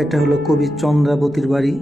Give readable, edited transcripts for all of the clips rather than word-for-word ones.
এটা হলো কবি চন্দ্রাবতীর বাড়ি।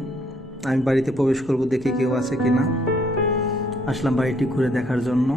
আমি বাড়িতে প্রবেশ করব, দেখি কেউ আছে কিনা। আসলাম বাড়িটি ঘুরে দেখার জন্য।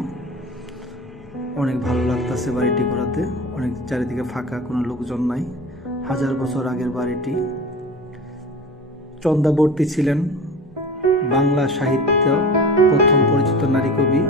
অনেক ভালো লাগতেছে বাড়িটি ঘোরাতে। অনেক চারিদিকে ফাঁকা, কোনো লোকজন নাই। 1000 বছর আগের বাড়িটি। চন্দ্রাবতী ছিলেন বাংলা সাহিত্য প্রথম পরিচিত নারী কবি।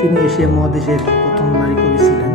তিনি এশিয়া মহাদেশের প্রথম নারী কবি ছিলেন।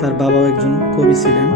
তার বাবাও একজন কবি ছিলেন।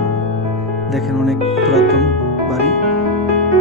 দেখেন অনেক পুরাতন বাড়ি,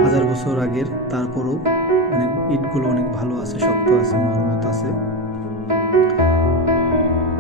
1000 বছর আগের। তারপরও অনেক ইটগুলো অনেক ভালো আছে, শক্ত আছে, মজবুত আছে।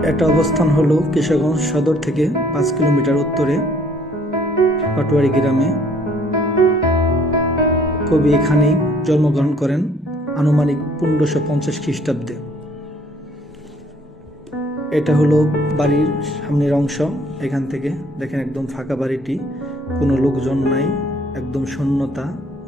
এটা অবস্থান হলো কিশোরগঞ্জ সদর থেকে 5 কিলোমিটার উত্তরে পাটুয়ারি গ্রামে। কবি এখানেই জন্মগ্রহণ করেন আনুমানিক 1550 খ্রিস্টাব্দে। এটা হলো বাড়ির সামনের অংশ। এখান থেকে দেখেন একদম ফাঁকা বাড়িটি, কোনো লোকজন নাই, একদম শূন্যতা।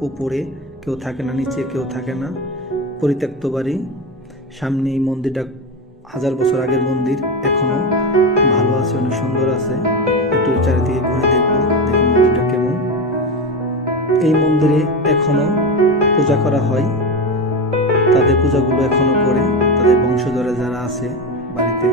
উপরে কেউ থাকে না, নিচে কেউ থাকে না, পরিত্যক্ত বাড়ি। সামনে এই মন্দিরটা 1000 বছর আগের মন্দির, এখনো ভালো আছে, অনেক সুন্দর আছে। একটু চারিদিকে ঘুরে দেখবো, দেখুন মন্দিরটা কেমন। এই মন্দিরে এখনো পূজা করা হয়, তাদের পূজাগুলো এখনো করে। তাদের বংশধরে যারা আছে বাড়িতে,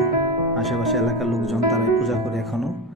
আশেপাশে এলাকার লোকজন, তারাই পূজা করে এখনো।